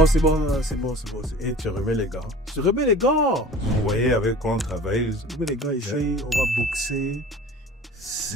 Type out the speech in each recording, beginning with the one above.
bon, c'est bon, c'est bon, c'est bon. Et tu remets les gars. Tu remets les gars. Vous voyez avec quoi on travaille. Tu remets les gars ici, on va boxer.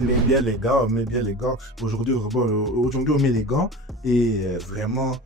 On met bien les gars, on met bien les gars. Aujourd'hui, on met les gants et vraiment,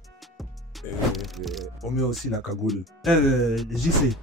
on met aussi la cagoule. JC,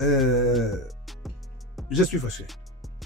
je suis fâché.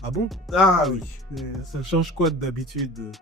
Ah bon? Ah oui. Ça change quoi d'habitude?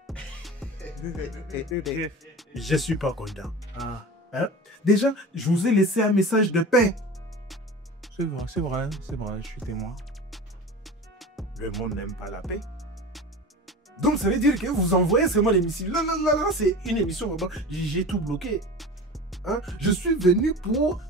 Je suis pas content. Ah. Hein? Déjà, je vous ai laissé un message de paix. C'est vrai, je suis témoin. Le monde n'aime pas la paix. Donc ça veut dire que vous envoyez seulement les missiles. Là, c'est une émission vraiment. J'ai tout bloqué. Hein? Je suis venu pour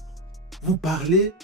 vous parler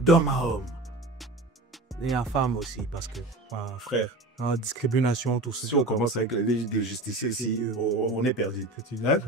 d'homme à homme. Et à femme aussi, parce que... Frère, discrimination, tout ça. si on commence avec les justiciers ici, on est perdu. Hein?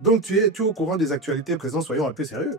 Donc tu es au courant des actualités présentes, soyons un peu sérieux.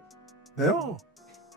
Non.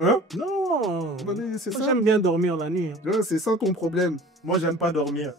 Hein? Non. C'est ça. J'aime bien dormir la nuit. C'est ça ton problème. Moi, j'aime pas dormir.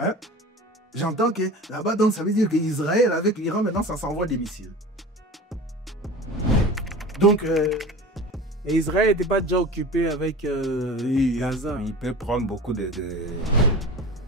Hein? J'entends que là-bas, donc ça veut dire qu'Israël avec l'Iran, maintenant, ça s'envoie des missiles. Donc, et Israël n'était pas déjà occupé avec Gaza. il peut prendre beaucoup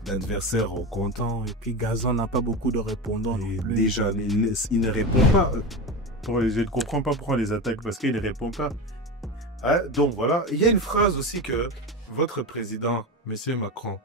d'adversaires au comptant. Et puis Gaza n'a pas beaucoup de répondants. Déjà, il ne répond pas. Je ne comprends pas pourquoi on les attaque, parce qu'il ne répond pas. Hein? Donc voilà, il y a une phrase aussi que votre président, M. Macron,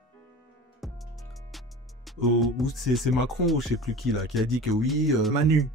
ou c'est Macron ou je ne sais plus qui là, qui a dit que oui, Manu.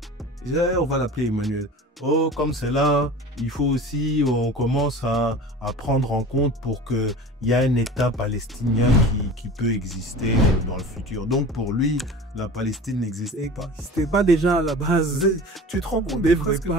On va l'appeler Emmanuel. Oh, comme c'est là, il faut aussi, on commence à prendre en compte pour qu'il y ait un État palestinien qui peut exister dans le futur. Donc pour lui, la Palestine n'existait pas. C'était pas déjà à la base. Tu te rends compte des phrases que...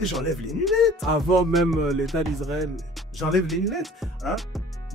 J'enlève les lunettes. Avant même l'État d'Israël. J'enlève les lunettes. Hein?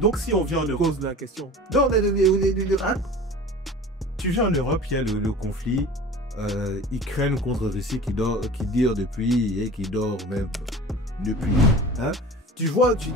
Donc si on vient en Europe... Pose la question. Donc, tu viens en Europe, il y a le conflit. Ukraine contre Russie qui dure depuis et qui dort même depuis. Hein? Tu vois, tu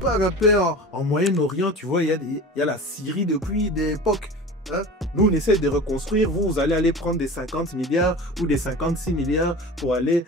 pars un peu en Moyen-Orient, tu vois, il y a la Syrie depuis des époques. Hein? Nous, on essaie de reconstruire. Vous allez aller prendre des 50 milliards ou des 56 milliards pour aller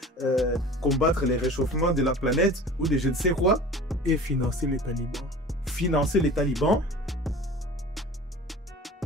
combattre les réchauffements de la planète ou des je ne sais quoi. Et financer les talibans. Financer les talibans.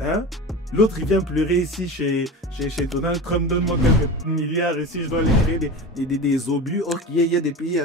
Hein? L'autre, il vient pleurer ici chez Donald Trump. Donne-moi quelques milliards ici, je dois aller créer des obus. Or, il y a des pays...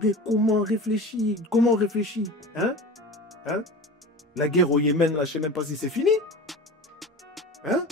Mais comment réfléchir? Comment réfléchir? Hein? Hein? La guerre au Yémen, là, je ne sais même pas si c'est fini. Hein?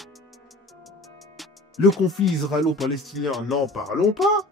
Le conflit israélo-palestinien, n'en parlons pas.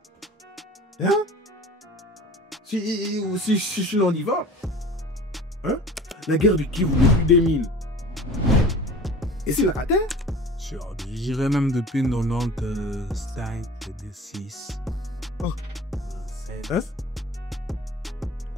Hein? Si on y va. Hein? La guerre du Kivu depuis 2000. Et c'est la raté? Je dirais même depuis 95, 6. Oh. Hein?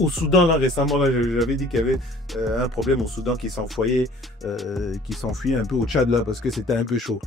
Au Soudan, là, récemment, là, j'avais dit qu'il y avait un problème au Soudan qui s'enfuyait un peu au Tchad, là, parce que c'était un peu chaud.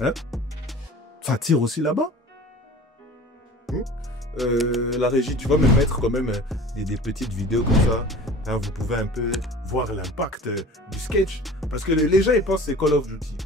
Hein? Ça tire aussi là-bas. La régie, tu vas me mettre quand même des petites vidéos comme ça. Hein, vous pouvez un peu voir l'impact du sketch. Parce que les gens, ils pensent que c'est Call of Duty.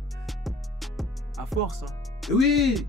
À force, hein. Oui!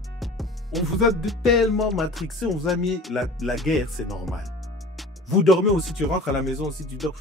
On vous a tellement matrixé, on vous a mis la guerre, c'est normal. Vous dormez aussi, tu rentres à la maison aussi, tu dors.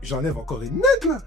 J'enlève encore une nette là.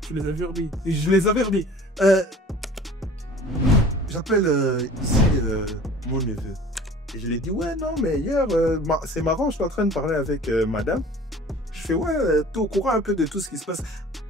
Tu les avais remis. Je les avais remis. J'appelle ici mon neveu. Et je lui ai dit, ouais, non, mais hier, c'est marrant, je suis en train de parler avec madame. Je fais, ouais, t'es au courant un peu de tout ce qui se passe.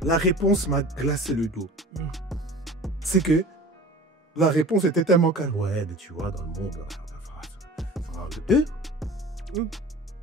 La réponse m'a glacé le dos. C'est que la réponse était tellement calme. Ouais, mais tu vois, dans le monde,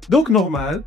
donc normal.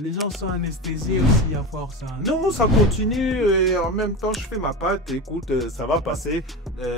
Les gens sont anesthésiés aussi à force. Hein. Non, ça continue et en même temps je fais ma pâte. Écoute, ça va passer.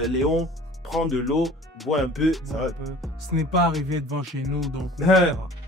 Léon prend de l'eau, boit un peu. Ça va. Ce n'est pas arrivé devant chez nous, donc.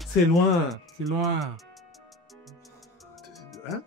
C'est loin. C'est loin. Hein?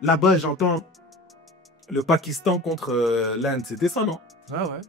Là-bas, j'entends le Pakistan contre l'Inde. C'était ça, non? Ah ouais.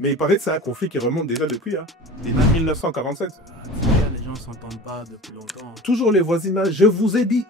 Mais il paraît que c'est un conflit qui remonte déjà depuis, hein. Dès 1947. Les gens ne s'entendent pas depuis longtemps. Toujours les voisinages. Je vous ai dit...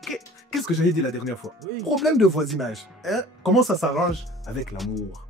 Qu'est-ce que j'avais dit la dernière fois? Oui. Problème de voisinage. Hein? Comment ça s'arrange? Avec l'amour.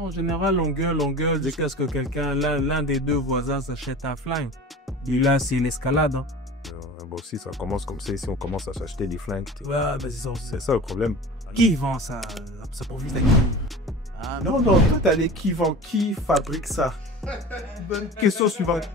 En général, on gueule jusqu'à ce que quelqu'un, l'un des deux voisins s'achète un flingue. Et là, c'est l'escalade. Hein. Bon, si ça commence comme ça, ici on commence à s'acheter des flingues. Ouais, ben C'est ça le problème. Qui vend ça? Ça profite à qui? Ah, non, toi t'as qui fabrique ça? Question suivante.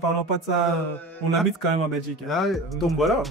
Parlons pas de ça. On habite quand même en Belgique. Hein. Ah, donc voilà.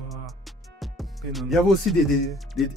Et non, Il y avait aussi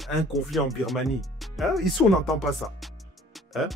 un conflit en Birmanie. Hein? Ici, on n'entend pas ça. Hein?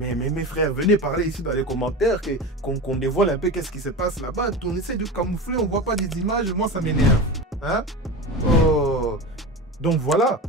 Mais mes frères, venez parler ici dans les commentaires, qu'on dévoile un peu qu'est-ce qui se passe là-bas. On essaie de camoufler, on ne voit pas des images, moi ça m'énerve. Hein? Oh. Donc voilà.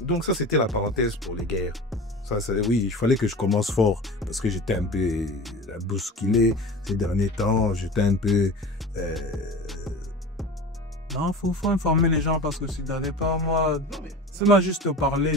Donc ça, c'était la parenthèse pour les guerres. Oui, il fallait que je commence fort, parce que j'étais un peu bousculé ces derniers temps, j'étais un peu... Non, faut informer les gens parce que ces derniers temps, moi, c'est là juste parler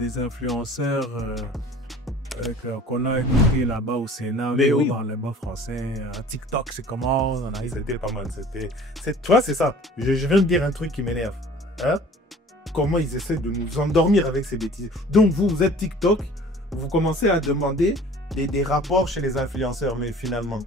des influenceurs qu'on a écoutés là-bas au Sénat, mais oui, dans les bas français. TikTok, c'est comment? C'était pas mal. Tu vois, c'est ça. Je viens de dire un truc qui m'énerve. Hein? Comment ils essaient de nous endormir avec ces bêtises. Donc vous êtes TikTok, vous commencez à demander des rapports chez les influenceurs, mais finalement...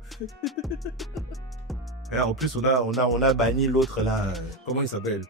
Et en plus, on a banni l'autre là. Comment il s'appelle?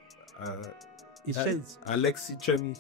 Alex Hitchens.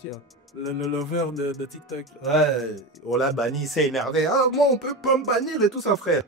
Le lover de TikTok. Ouais, on l'a banni, il s'est énervé. Ah, moi, on peut pas me bannir et tout ça, frère.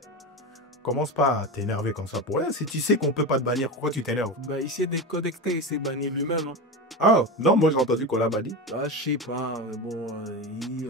Commence pas à t'énerver comme ça pour rien. Si tu sais qu'on peut pas te bannir, pourquoi tu t'énerves? Bah, il s'est déconnecté, il s'est banni lui-même. Hein. Ah, non, moi j'ai entendu qu'on l'a banni. Ah, je sais pas. Bon,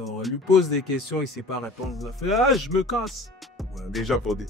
on lui pose des questions, il sait pas répondre. Il a fait, ah, je me casse. Ouais, déjà pour des.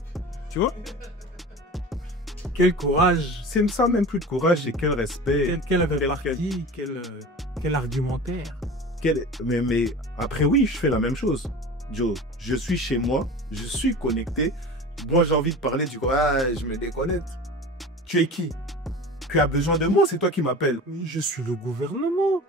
Tu vois? Quel courage. C'est ça, même plus de courage et quel respect. Quel répartie, quel argumentaire. Mais après, oui, je fais la même chose. Joe, je suis chez moi, je suis connecté. Moi, j'ai envie de parler, tu crois, ah, je me déconnecte. Tu es qui? Tu as besoin de moi, c'est toi qui m'appelles. Je suis le gouvernement.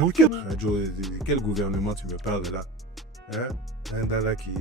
Ok. Joe, quel gouvernement tu me parles là? Hein? Un là qui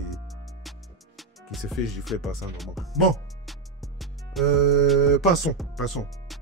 se fait gifler par ça, normalement. Bon. Passons.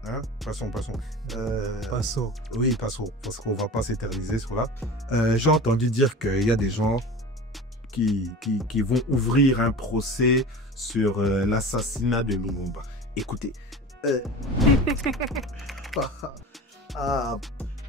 Hein? Passons. Passons. Oui, passons. Parce qu'on va pas s'éterniser sur là. J'ai entendu dire qu'il y a des gens qui vont ouvrir un procès sur l'assassinat de Lumumba. Écoutez.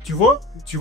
Tu vois,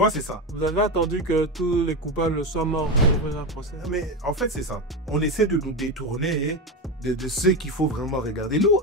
c'est ça. Vous avez attendu que tous les coupables soient morts pour ouvrir un procès? Mais en fait, c'est ça. On essaie de nous détourner de ce qu'il faut vraiment regarder. L'eau,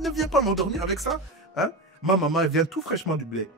ne viens pas m'endormir avec ça. Hein? Ma maman, elle vient tout fraîchement du blé.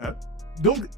Hein?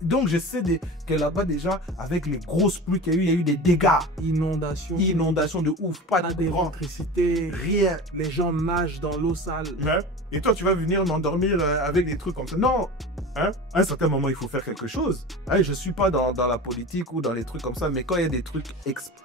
Donc, je sais que là-bas, déjà, avec les grosses pluies qu'il y a eu des dégâts. Inondations de ouf. Pas d'électricité. Rien. Les gens nagent dans l'eau sale. Hein? Et toi, tu vas venir m'endormir avec des trucs comme ça. Non. Hein? À un certain moment, il faut faire quelque chose. Hein? Je ne suis pas dans la politique ou dans les trucs comme ça, mais quand il y a des trucs...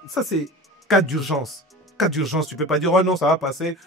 Ça, c'est cas d'urgence. Cas d'urgence, tu peux pas dire, oh non, ça va passer.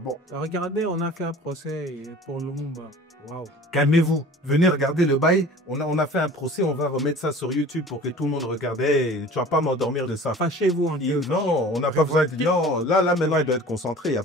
Bon. Regardez, on a fait un procès pour Lumumba. Waouh. Calmez-vous. Venez regarder le bail. On a fait un procès, on va remettre ça sur YouTube pour que tout le monde regarde. Et tu vas pas m'endormir de ça. Fâchez-vous, on dit. Non, on n'a pas besoin de dire, non, là, maintenant, il doit être concentré. Il n'y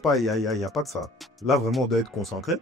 a pas de ça. Là, vraiment, on doit être concentré.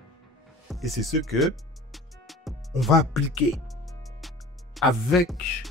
Et c'est ce que on va appliquer avec...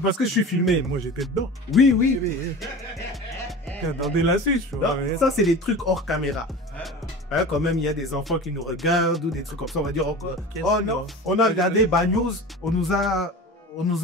Parce que je suis filmé. Moi, j'étais dedans. Oui. Attendez là-dessus. Ça, c'est des trucs hors caméra. Hein, quand même, il y a des enfants qui nous regardent ou des trucs comme ça. On va dire, oh non, on a regardé Bagnews, on nous a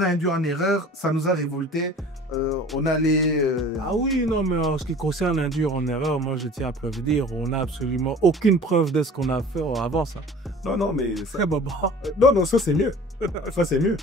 induit en erreur, ça nous a révolté. On allait... Ah oui, non, mais en ce qui concerne induire en erreur, moi, je tiens à prévenir, on n'a absolument aucune preuve de ce qu'on a fait avant ça. Non, mais... Très bon. Non, ça, c'est mieux. Ça, c'est mieux.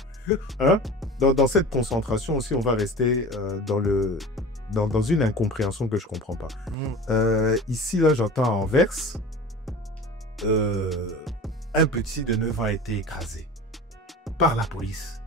Hein? Dans cette concentration aussi, on va rester dans une incompréhension que je comprends pas. Ici, là, j'entends en verse, un petit de 9 ans a été écrasé par la police.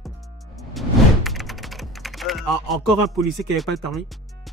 Encore un policier qui n'avait pas le permis?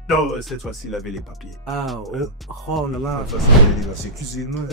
Non, cette fois-ci, il avait les papiers. Oh là là. Cette fois-ci, il avait excusez-moi.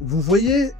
Vous voyez,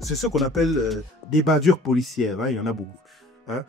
c'est ce qu'on appelle des bavures policières. Hein, il y en a beaucoup. Hein.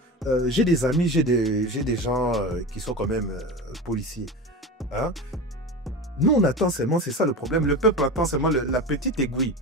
J'ai des amis, j'ai des gens qui sont quand même policiers. Hein. Nous, on attend seulement, c'est ça le problème. Le peuple attend seulement la petite aiguille.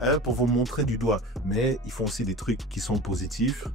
hein, pour vous montrer du doigt. Mais ils font aussi des trucs qui sont positifs,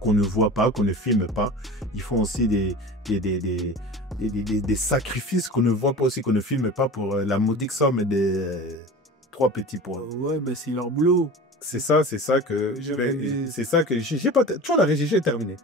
qu'on ne voit pas, qu'on ne filme pas. Ils font aussi des sacrifices qu'on ne voit pas aussi, qu'on ne filme pas pour la modique somme des 3 petits points. Ouais, ben c'est leur boulot. C'est ça que j'ai pas. Tu vois, la régie est terminée.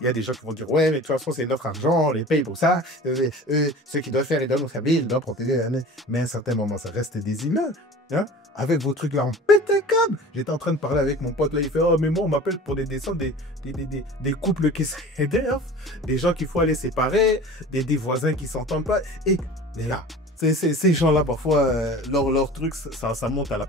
Il y a des gens qui vont dire ouais, mais de toute façon, c'est notre argent, on les paye pour ça. Ceux qui doivent faire les dons au service, ils doivent protéger. Mais à un certain moment, ça reste des humains. Hein? Avec vos trucs là, on pète un câble. J'étais en train de parler avec mon pote là, il fait oh, mais moi, on m'appelle pour des descentes, des couples qui s'aident, des gens qu'il faut aller séparer, des voisins qui s'entendent pas. Et mais là, ces gens-là, parfois, leur truc, ça monte à la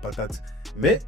patate. Mais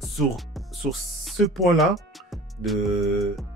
sur ce point-là,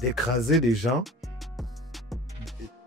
d'écraser les gens,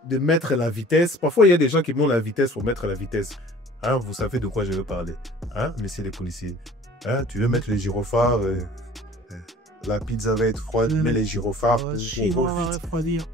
de mettre la vitesse. Parfois, il y a des gens qui montent la vitesse pour mettre la vitesse. Hein, vous savez de quoi je veux parler. Hein, messieurs les policiers. Hein, tu veux mettre les gyrophares, la pizza va être froide, mais les gyrophares va vite. refroidir.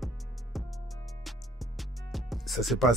Ça, c'est pas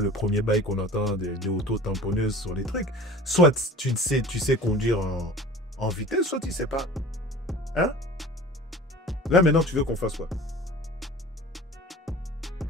le premier bail qu'on entend des auto-tamponneuses sur les trucs. Soit tu sais conduire en vitesse, soit tu sais pas. Hein? Là, maintenant, tu veux qu'on fasse quoi?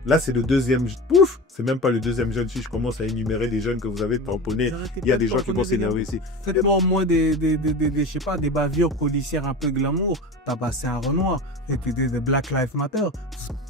Là, c'est le deuxième. Pouf! C'est même pas le deuxième jeune. Si je commence à énumérer des jeunes que vous avez tamponnés, il y a des gens qui vont s'énerver ici. Faites-moi au moins je sais pas, des bavures policières un peu glamour. T'as passé un Renoir. Et puis des Black Lives Matter.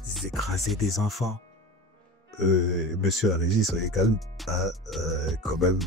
Vous écrasez des enfants. Monsieur la régie, soyez calme. Quand même.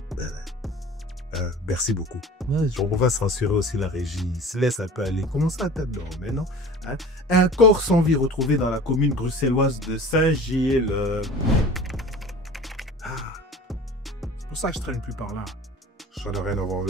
Merci beaucoup. Ouais, Donc on va censurer aussi la régie. Il se laisse un peu aller. Comment ça, tête d'or, mais non. Hein? Un corps sans vie retrouvé dans la commune bruxelloise de Saint-Gilles. c'est pour ça que je traîne plus par là. Ça n'a rien à voir.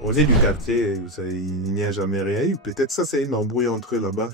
On est du quartier, il n'y a jamais rien eu. Peut-être ça, c'est une embrouille entre eux là-bas.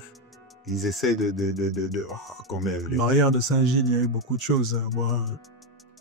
Ils essayent quand même. L'arrière de Saint-Gilles, il y a eu beaucoup de choses à voir.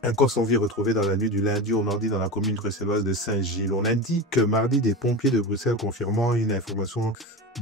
Un corps sans vie retrouvé dans la nuit du lundi au mardi dans la commune bruxelloise de Saint-Gilles. On indique que mardi, des pompiers de Bruxelles confirmant une information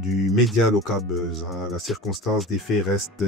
du média local Buzz. Hein. La circonstance des faits reste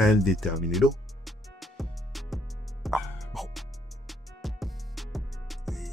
indéterminée. Donc, bon.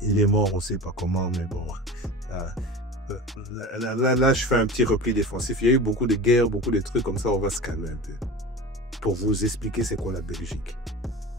Il est mort, on ne sait pas comment, mais bon. Là, je fais un petit repli défensif. Il y a eu beaucoup de guerres, beaucoup de trucs comme ça. On va se calmer un peu. Pour vous expliquer c'est quoi la Belgique.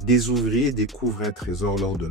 Des ouvriers découvrent un trésor lors de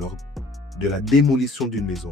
la démolition d'une maison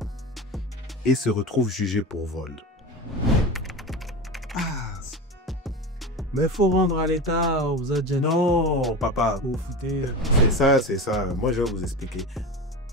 et se retrouvent jugés pour vol. Mais il faut rendre à l'État, vous êtes gênés. Non, papa. Vous foutez. C'est ça. Moi, je vais vous expliquer.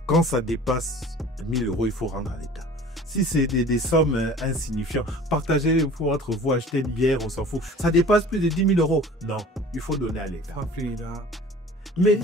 Quand ça dépasse 1000 €, il faut rendre à l'État. Si c'est des sommes insignifiantes, partagez pour entre vous, acheter une bière, on s'en fout. Ça dépasse plus de 10 000 €. Non, il faut donner à l'État. Mais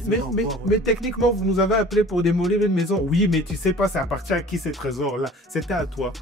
techniquement, vous nous avez appelé pour démolir une maison. Oui, mais tu sais pas, ça appartient à qui ces trésors-là? C'était à toi.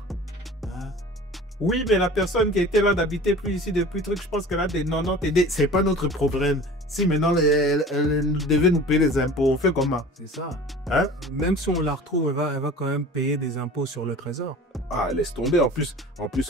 Hein? Oui, mais la personne qui était là d'habiter plus ici depuis truc, je pense qu'elle a des non, c'est pas notre problème. Si maintenant, elle devait nous payer les impôts, on fait comment? C'est ça. Hein? Même si on la retrouve, elle va quand même payer des impôts sur le trésor. Ah, laisse tomber. En plus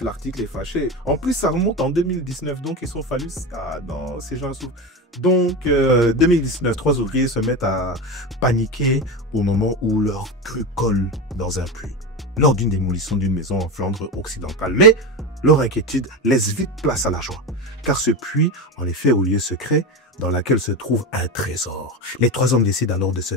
l'article est fâché. En plus, ça remonte en 2019. Donc, ils sont fallu. Ah non, ces gens souffrent. Donc, 2019, 3 ouvriers se mettent à paniquer au moment où leur crue colle dans un puits, lors d'une démolition d'une maison en Flandre occidentale. Mais leur inquiétude laisse vite place à la joie, car ce puits, en effet, au lieu secret, dans lequel se trouve un trésor. Les 3 hommes décident alors de se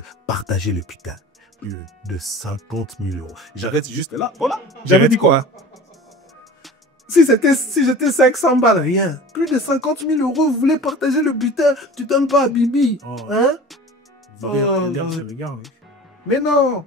partager le putain. Plus de 50 000 €. J'arrête juste là. Voilà. J'avais dit quoi? Si j'étais 500 balles, rien. Plus de 50 000 €, vous voulez partager le butin, tu donnes pas à Bibi. Oh. Hein? Mais non.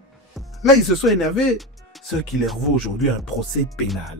Là, ils se sont énervés. Ce qui leur vaut aujourd'hui un procès pénal.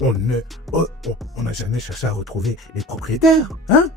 On n'a jamais cherché à retrouver les propriétaires. Hein?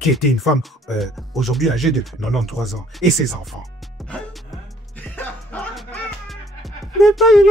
Qui était une femme aujourd'hui âgée de 93 ans. Et ses enfants. Mais pas les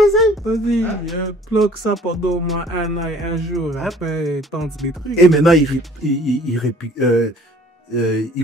vas-y, bloque ça pendant au moins 1 an et 1 jour. Après, tente des trucs. Et maintenant, il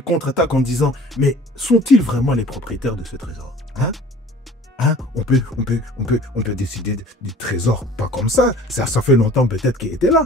contre-attaque en disant, mais sont-ils vraiment les propriétaires de ce trésor? Hein? Hein? On peut décider du trésor pas comme ça. Ça fait longtemps peut-être qu'il était là.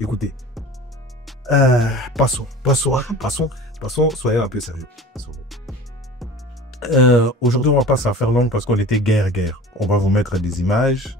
Écoutez, passons, soyez un peu sérieux. Aujourd'hui, on va pas s'en faire long parce qu'on était guerre. On va vous mettre des images.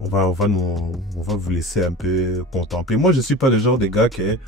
On va vous laisser un peu contempler. Moi, je suis pas le genre de gars qui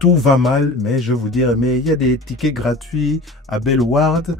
tout va mal, mais je vais vous dire, mais il y a des tickets gratuits à Bellward.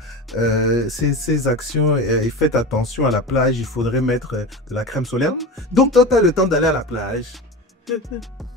Ces actions, et faites attention à la plage, il faudrait mettre de la crème solaire. Donc, toi, tu as le temps d'aller à la plage.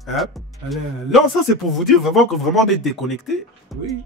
Hein? Non, ça, c'est pour vous dire vraiment d'être déconnecté. Oui.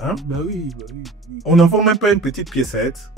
Hein? Bah oui. On n'en vend même pas une petite piécette.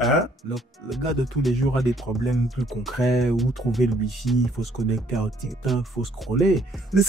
Hein? Le gars de tous les jours a des problèmes plus concrets, où trouver le wifi, il faut se connecter à TikTok, il faut scroller. Mais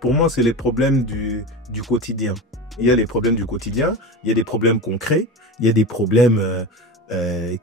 pour moi, c'est les problèmes du quotidien. Il y a les problèmes du quotidien, il y a des problèmes concrets, il y a des problèmes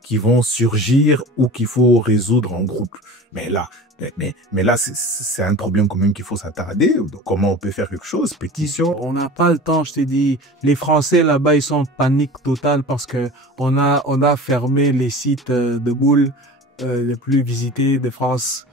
qui vont surgir ou qu'il faut résoudre en groupe. Mais là, c'est un problème quand même qu'il faut s'attarder. Comment on peut faire quelque chose? Pétition. On n'a pas le temps, je t'ai dit. Les Français là-bas, ils sont en panique totale parce que on a fermé les sites de boules les plus visités de France.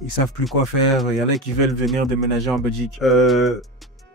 Ils savent plus quoi faire. Il y en a qui veulent venir déménager en Belgique.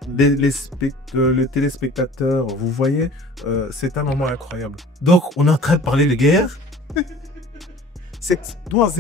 Les téléspectateurs, vous voyez, c'est un moment incroyable. Donc, on est en train de parler de guerre. C'est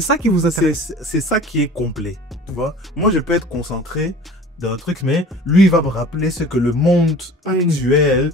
ça qui vous intéresse. C'est ça qui est complet. Tu vois, moi, je peux être concentré dans un truc, mais lui, il va me rappeler ce que le monde actuel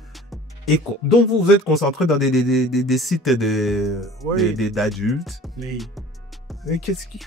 est. Donc, vous êtes concentré dans des sites d'adultes. Oui. Mais qu'est-ce qui...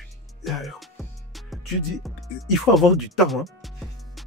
Tu dis, il faut avoir du temps, hein.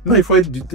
Non,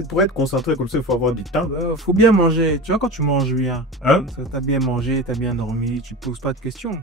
pour être concentré comme ça, il faut avoir du temps. Faut bien manger. Tu vois, quand tu manges bien, hein? T'as bien mangé, t'as bien dormi, tu poses pas de questions.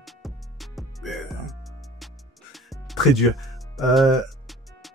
Très dur.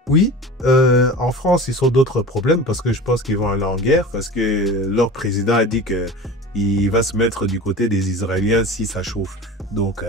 Oui, en France, ils ont d'autres problèmes parce que je pense qu'ils vont aller en guerre parce que leur président a dit qu'il va se mettre du côté des Israéliens si ça chauffe. Donc,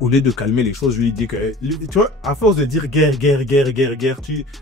au lieu de calmer les choses, je lui dis que, tu vois, à force de dire guerre,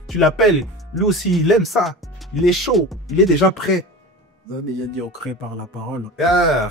tu l'appelles. Lui aussi, il aime ça. Il est chaud. Il est déjà prêt. On a déjà dit on crée par la parole. Ah,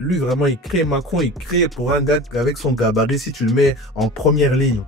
lui, vraiment, il crée. Macron, il crée pour un gars avec son gabarit si tu le mets en première ligne.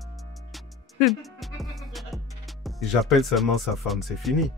J'appelle seulement sa femme, c'est fini.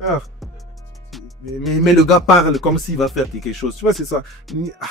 Ah. Mais le gars parle comme s'il va faire quelque chose. Tu vois, c'est ça. Ah.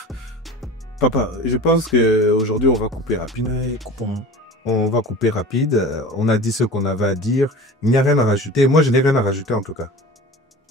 Papa, je pense qu'aujourd'hui, on va couper rapide. Ouais, coupons. On va couper rapide. On a dit ce qu'on avait à dire. Il n'y a rien à rajouter. Moi, je n'ai rien à rajouter en tout cas.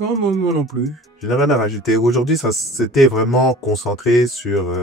Non, moi non plus. Je n'ai rien à rajouter. Aujourd'hui, ça s'était vraiment concentré sur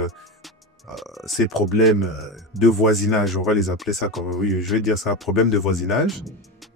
ces problèmes de voisinage. On va les appeler ça comme... Oui, je vais dire ça, problème de voisinage.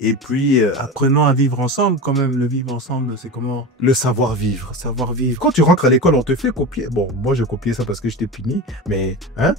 Et puis... apprenons à vivre ensemble quand même. Le vivre ensemble, c'est comment? Le savoir-vivre. Savoir-vivre. Quand tu rentres à l'école, on te fait copier. Bon, moi, je copiais ça parce que j'étais puni. Mais, hein?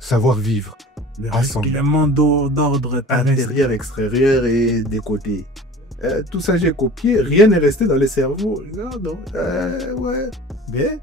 Savoir-vivre. Le règlement d'ordre intérieur, extérieur et des côtés. Tout ça, j'ai copié. Rien n'est resté dans le cerveau. Non. Ouais. Mais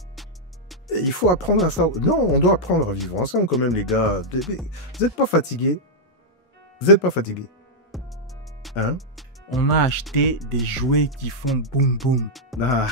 il faut apprendre à ça. Non, on doit apprendre à vivre ensemble quand même, les gars. Vous n'êtes pas fatigués? Vous n'êtes pas fatigués? Hein? On a acheté des jouets qui font boum boum. Ah.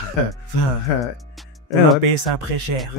On a payé ça très cher.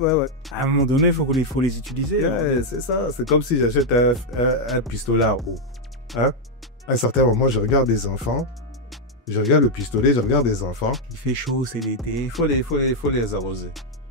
Ouais. À un moment donné, il faut les utiliser. Ouais, c'est ça. C'est comme si j'achète un pistolet à eau. Hein? À un certain moment, je regarde des enfants. Je regarde le pistolet, je regarde des enfants. Il fait chaud, c'est l'été. Il faut les arroser.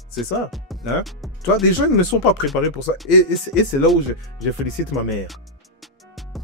C'est ça. Hein? Tu vois, des gens ne sont pas préparés pour ça. Et c'est là où je félicite ma mère.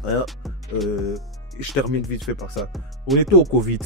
Hein? Je termine vite fait par ça. On était au Covid.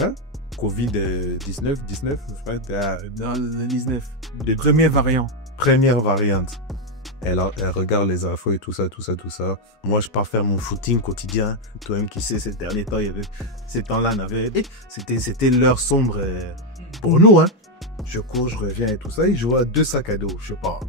Hein? Covid-19, dans le 19. Les premières variantes. Première variante. Elle regarde les infos et tout ça. Moi, je pars faire mon footing quotidien. Toi-même qui sais, ces derniers temps, ces temps-là, c'était l'heure sombre pour nous. Hein. Je cours, je reviens et tout ça. Et je vois 2 sacs à dos. Je pars.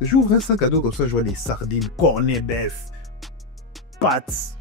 J'ouvre un sac à dos comme ça, je vois des sardines, cornets bœuf, pâtes,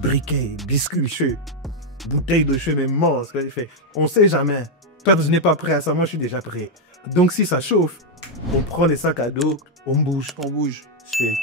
briquets, biscuits, bouteilles de cheveux immenses. On sait jamais. Toi, je n'ai pas prêt à ça, moi je suis déjà prêt. Donc si ça chauffe, on prend les sacs à dos, on bouge. Je fais.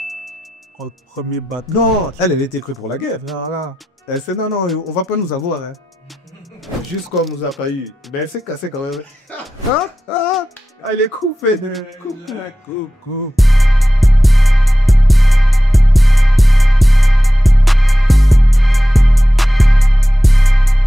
Premier bateau. Non, elle était crue pour la guerre. Elle fait non, on va pas nous avoir. Hein. Juste comme on nous a pas eu. Mais elle s'est cassée quand même. Elle est coupée. Coucou.